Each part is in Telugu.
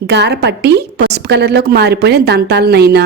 గార పట్టి పసుపు కలర్లోకి మారిపోయిన దంతాలనైనా,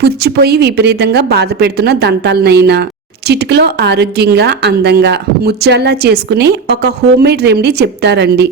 పుచ్చిపోయి విపరీతంగా బాధ పెడుతున్న దంతాలనైనా చిటికలో ఆరోగ్యంగా అందంగా ముత్యాల్లా చేసుకునే ఒక హోమ్ మేడ్ రెమెడీ చెప్తారండి.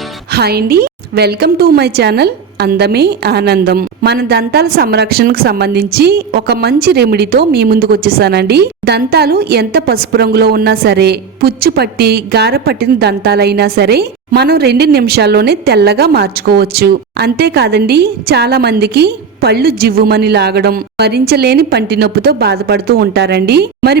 హాయ్ అండి, వెల్కమ్ టు మై ఛానల్ అందమే ఆనందం. మన దంతాల సంరక్షణకు సంబంధించి ఒక మంచి రెమెడీతో మీ ముందుకు వచ్చేసానండి. దంతాలు ఎంత పసుపు రంగులో ఉన్నా సరే, పుచ్చు పట్టి గార పట్టిన దంతాలైనా సరే మనం 2 నిమిషాల్లోనే తెల్లగా మార్చుకోవచ్చు. అంతేకాదండి, చాలా మందికి పళ్ళు జివ్వుమని లాగడం, భరించలేని పంటి నొప్పితో బాధపడుతూ ఉంటారండి. మరి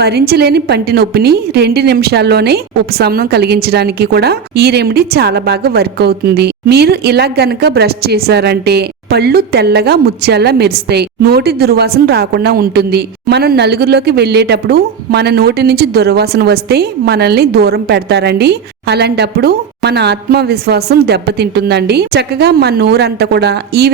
భరించలేని పంటి నొప్పిని 2 నిమిషాల్లోనే ఉపశమనం కలిగించడానికి కూడా ఈ రెమెడీ చాలా బాగా వర్క్ అవుతుంది. మీరు ఇలా గనక బ్రష్ చేశారంటే పళ్ళు తెల్లగా ముత్యాల్లా మెరుస్తాయి. నోటి దుర్వాసన రాకుండా ఉంటుంది. మనం నలుగురిలోకి వెళ్ళేటప్పుడు మన నోటి నుంచి దుర్వాసన వస్తే మనల్ని దూరం పెడతారండి. అలాంటప్పుడు మన ఆత్మవిశ్వాసం దెబ్బతింటుందండి. చక్కగా మన నోరంతా కూడా ఈ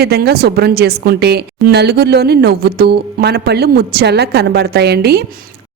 విధంగా శుభ్రం చేసుకుంటే నలుగురిలోని నవ్వుతూ మన పళ్ళు ముత్యాల్లా కనబడతాయండి.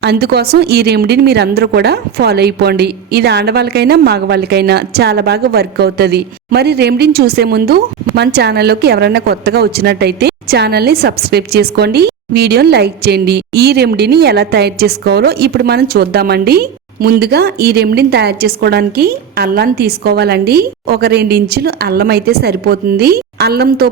అందుకోసం ఈ రెమెడీని మీరందరూ కూడా ఫాలో అయిపోండి. ఇది ఆడవాళ్ళకైనా మగవాళ్ళకైనా చాలా బాగా వర్క్ అవుతుంది. మరి రెమెడీని చూసే ముందు మన ఛానల్లోకి ఎవరైనా కొత్తగా వచ్చినట్టయితే ఛానల్ని సబ్స్క్రైబ్ చేసుకోండి, వీడియోని లైక్ చేయండి. ఈ రెమెడీని ఎలా తయారు చేసుకోవాలో ఇప్పుడు మనం చూద్దామండి. ముందుగా ఈ రెమెడీని తయారు చేసుకోవడానికి అల్లాన్ని తీసుకోవాలండి. ఒక 2 ఇంచులు అల్లం అయితే సరిపోతుంది. అల్లంతో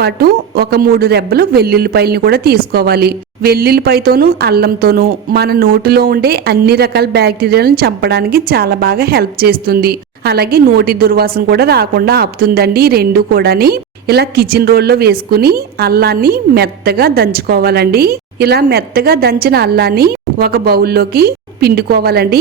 పాటు ఒక 3 రెబ్బలు వెల్లుల్లిపాయలని కూడా తీసుకోవాలి. వెల్లుల్లిపాయతోనూ అల్లంతోనూ మన నోటిలో ఉండే అన్ని రకాల బ్యాక్టీరియాలను చంపడానికి చాలా బాగా హెల్ప్ చేస్తుంది. అలాగే నోటి దుర్వాసన కూడా రాకుండా ఆపుతుందండి. 2 కూడాని ఇలా కిచెన్ రోల్లో వేసుకుని అల్లాన్ని మెత్తగా దంచుకోవాలండి. ఇలా మెత్తగా దంచిన అల్లాన్ని ఒక బౌల్లోకి పిండుకోవాలండి.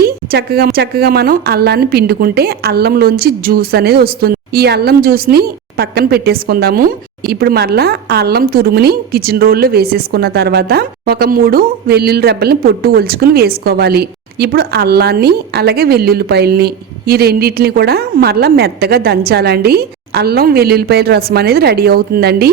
చక్కగా మనం అల్లాన్ని పిండుకుంటే అల్లంలోంచి జ్యూస్ అనేది వస్తుంది. ఈ అల్లం జ్యూస్ ని పక్కన పెట్టేసుకుందాము. ఇప్పుడు మరలా అల్లం తురుముని కిచెన్ రోల్లో వేసేసుకున్న తర్వాత ఒక 3 వెల్లుల్లి రెబ్బల్ని పొట్టు ఒలుచుకుని వేసుకోవాలి. ఇప్పుడు అల్లాన్ని అలాగే వెల్లుల్లిపాయల్ని ఈ రెండింటిని కూడా మరలా మెత్తగా దంచాలండి. అల్లం వెల్లుల్లిపాయల రసం అనేది రెడీ అవుతుందండి.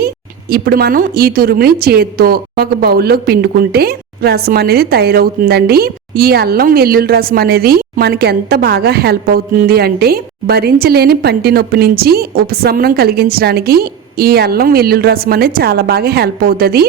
ఇప్పుడు మనం ఈ తురుముని చేత్తో ఒక బౌల్లోకి పిండుకుంటే రసం అనేది తయారవుతుందండి. ఈ అల్లం వెల్లుల్లి రసం అనేది మనకి ఎంత బాగా హెల్ప్ అవుతుంది అంటే భరించలేని పంటి నొప్పి నుంచి ఉపశమనం కలిగించడానికి ఈ అల్లం వెల్లుల్లి రసం అనేది చాలా బాగా హెల్ప్ అవుతుంది.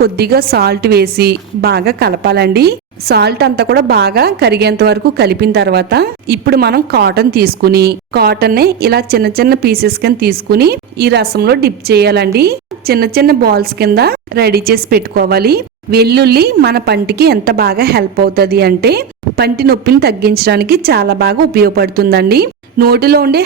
కొద్దిగా సాల్ట్ వేసి బాగా కలపాలండి. సాల్ట్ అంతా కూడా బాగా కరిగేంత వరకు కలిపిన తర్వాత ఇప్పుడు మనం కాటన్ తీసుకుని కాటన్ ఇలా చిన్న చిన్న పీసెస్ కింద తీసుకుని ఈ రసంలో డిప్ చేయాలండి. చిన్న చిన్న బాల్స్ కింద రెడీ చేసి పెట్టుకోవాలి. వెల్లుల్లి మన పంటికి ఎంత బాగా హెల్ప్ అవుతుంది అంటే పంటి నొప్పిని తగ్గించడానికి చాలా బాగా ఉపయోగపడుతుందండి. నోటిలో ఉండే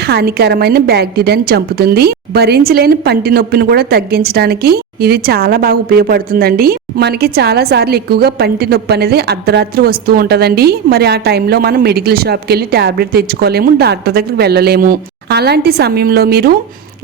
హానికరమైన బ్యాక్టీరియాని చంపుతుంది. భరించలేని పంటి నొప్పిని కూడా తగ్గించడానికి ఇది చాలా బాగా ఉపయోగపడుతుందండి. మనకి చాలా సార్లు ఎక్కువగా పంటి నొప్పి అనేది అర్ధరాత్రి వస్తూ ఉంటదండి. మరి ఆ టైంలో మనం మెడికల్ షాప్కి వెళ్ళి టాబ్లెట్ తెచ్చుకోలేము, డాక్టర్ దగ్గరికి వెళ్ళలేము. అలాంటి సమయంలో మీరు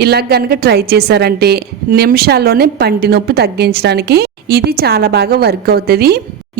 ఇలా కనుక ట్రై చేశారంటే నిమిషాల్లోనే పంటి నొప్పి తగ్గించడానికి ఇది చాలా బాగా వర్క్ అవుతుంది.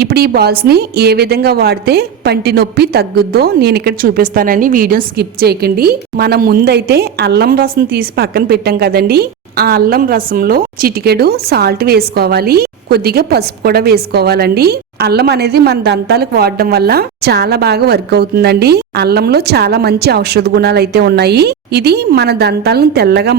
ఇప్పుడు ఈ బాల్స్ ని ఏ విధంగా వాడితే పంటి నొప్పి తగ్గుద్దో నేను ఇక్కడ చూపిస్తానండి. వీడియో స్కిప్ చేయకండి. మనం ముందైతే అల్లం రసం తీసి పక్కన పెట్టాం కదండి. ఆ అల్లం రసంలో చిటికెడు సాల్ట్ వేసుకోవాలి, కొద్దిగా పసుపు కూడా వేసుకోవాలండి. అల్లం అనేది మన దంతాలకు వాడడం వల్ల చాలా బాగా వర్క్ అవుతుందండి. అల్లంలో చాలా మంచి ఔషధ గుణాలు అయితే ఉన్నాయి. ఇది మన దంతాలను తెల్లగా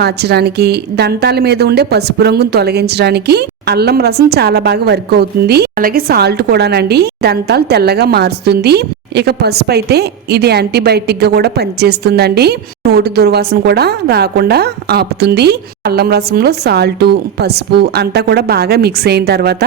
మార్చడానికి, దంతాల మీద ఉండే పసుపు రంగును తొలగించడానికి అల్లం రసం చాలా బాగా వర్క్ అవుతుంది. అలాగే సాల్ట్ కూడానండి దంతాలు తెల్లగా మారుస్తుంది. ఇక పసుపు అయితే ఇది యాంటీబయాటిక్ గా కూడా పనిచేస్తుందండి. నోటి దుర్వాసన కూడా రాకుండా ఆపుతుంది. అల్లం రసంలో సాల్ట్ పసుపు అంతా కూడా బాగా మిక్స్ అయిన తర్వాత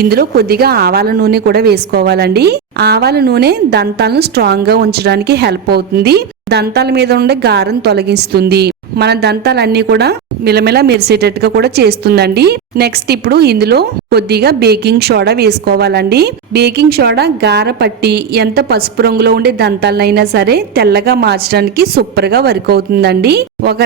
ఇందులో కొద్దిగా ఆవాల నూనె కూడా వేసుకోవాలండి. ఆవాల నూనె దంతాలను స్ట్రాంగ్ గా ఉంచడానికి హెల్ప్ అవుతుంది. దంతాల మీద ఉండే గారం తొలగిస్తుంది. మన దంతాలన్నీ కూడా మిలమిల మెరిసేటట్టుగా కూడా చేస్తుందండి. నెక్స్ట్ ఇప్పుడు ఇందులో కొద్దిగా బేకింగ్ సోడా వేసుకోవాలండి. బేకింగ్ సోడా గార పట్టి ఎంత పసుపు రంగులో ఉండే దంతాలైనా సరే తెల్లగా మార్చడానికి సూపర్ గా వర్క్ అవుతుందండి. ఒక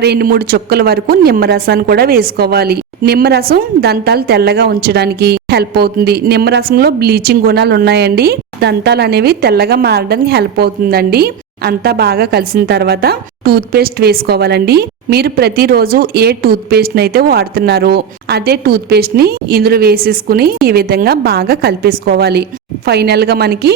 2-3 చుక్కల వరకు నిమ్మరసాన్ని కూడా వేసుకోవాలి. నిమ్మరసం దంతాలు తెల్లగా ఉంచడానికి హెల్ప్ అవుతుంది. నిమ్మరసంలో బ్లీచింగ్ గుణాలు ఉన్నాయండి. దంతాలు అనేవి తెల్లగా మారడానికి హెల్ప్ అవుతుందండి. అంతా బాగా కలిసిన తర్వాత టూత్ పేస్ట్ వేసుకోవాలండి. మీరు ప్రతిరోజు ఏ టూత్ పేస్ట్ అయితే వాడుతున్నారో అదే టూత్ పేస్ట్ ని ఇందులో వేసేసుకుని ఈ విధంగా బాగా కలిపేసుకోవాలి. ఫైనల్ గా మనకి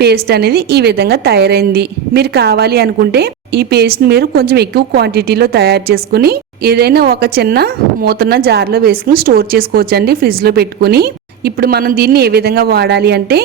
పేస్ట్ అనేది ఈ విధంగా తయారైంది. మీరు కావాలి అనుకుంటే ఈ పేస్ట్ మీరు కొంచెం ఎక్కువ క్వాంటిటీలో తయారు చేసుకుని ఏదైనా ఒక చిన్న మూతన్న జార్లో వేసుకుని స్టోర్ చేసుకోవచ్చండి, ఫ్రిడ్జ్లో పెట్టుకుని. ఇప్పుడు మనం దీన్ని ఏ విధంగా వాడాలి అంటే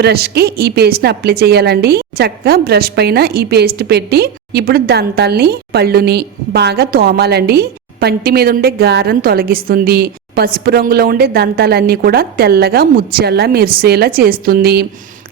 బ్రష్కి ఈ పేస్ట్ని అప్లై చేయాలండి. చక్కగా బ్రష్ పైన ఈ పేస్ట్ పెట్టి ఇప్పుడు దంతాల్ని పళ్ళుని బాగా తోమాలండి. పంటి మీద ఉండే గారెను తొలగిస్తుంది. పసుపు రంగులో ఉండే దంతాలన్నీ కూడా తెల్లగా ముచ్చేలా మెరిసేలా చేస్తుంది.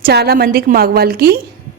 చాలా మందికి మగవాళ్ళకి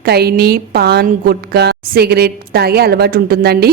కైని, పాన్, గుట్కా, సిగరెట్ తాగే అలవాటు ఉంటుందండి.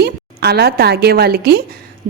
అలా తాగే వాళ్ళకి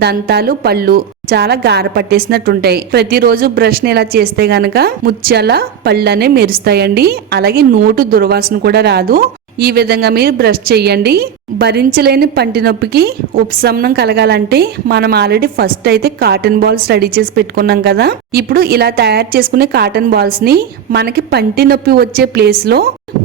దంతాలు పళ్ళు చాలా గార పట్టేసినట్టుంటాయి. ప్రతిరోజు బ్రష్ ని ఇలా చేస్తే గనక ముత్యాల పళ్ళు అనేవి మెరుస్తాయండి. అలాగే నోటు దుర్వాసన కూడా రాదు. ఈ విధంగా మీరు బ్రష్ చేయండి. భరించలేని పంటి నొప్పికి ఉపశమనం కలగాలంటే మనం ఆల్రెడీ ఫస్ట్ అయితే కాటన్ బాల్స్ రెడీ చేసి పెట్టుకున్నాం కదా. ఇప్పుడు ఇలా తయారు చేసుకునే కాటన్ బాల్స్ ని మనకి పంటి నొప్పి వచ్చే ప్లేస్ లో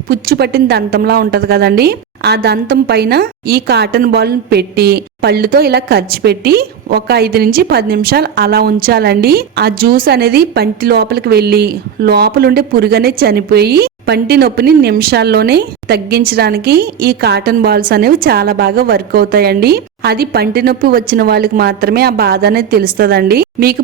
పుచ్చు పట్టిన దంతంలా ఉంటది కదండి, ఆ దంతం పైన ఈ కాటన్ బాల్ పెట్టి పళ్ళుతో ఇలా ఖర్చు పెట్టి ఒక 5 నుంచి 10 నిమిషాలు అలా ఉంచాలండి. ఆ జ్యూస్ అనేది పంటి లోపలికి వెళ్ళి లోపలుండే పురుగనే చనిపోయి పంటి నొప్పిని నిమిషాల్లోనే తగ్గించడానికి ఈ కాటన్ బాల్స్ అనేవి చాలా బాగా వర్క్ అవుతాయండి. అది పంటి నొప్పి వచ్చిన వాళ్ళకి మాత్రమే ఆ బాధ అనేది తెలుస్తుందండి. మీకు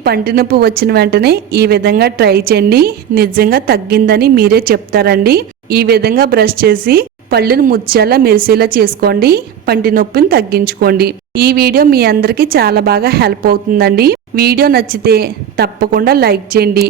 పంటి నొప్పి వచ్చిన వెంటనే ఈ విధంగా ట్రై చేయండి, నిజంగా తగ్గిందని మీరే చెప్తారండి. ఈ విధంగా బ్రష్ చేసి పళ్ళును ముచ్చేలా మెరిసేలా చేసుకోండి, పంటి నొప్పిని తగ్గించుకోండి. ఈ వీడియో మీ అందరికీ చాలా బాగా హెల్ప్ అవుతుందండి. వీడియో నచ్చితే తప్పకుండా లైక్ చేయండి.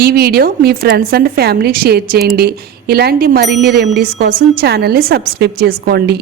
ఈ వీడియో మీ ఫ్రెండ్స్ అండ్ ఫ్యామిలీకి షేర్ చేయండి. ఇలాంటి మరిన్ని రెమెడీస్ కోసం ఛానల్ని సబ్స్క్రైబ్ చేసుకోండి.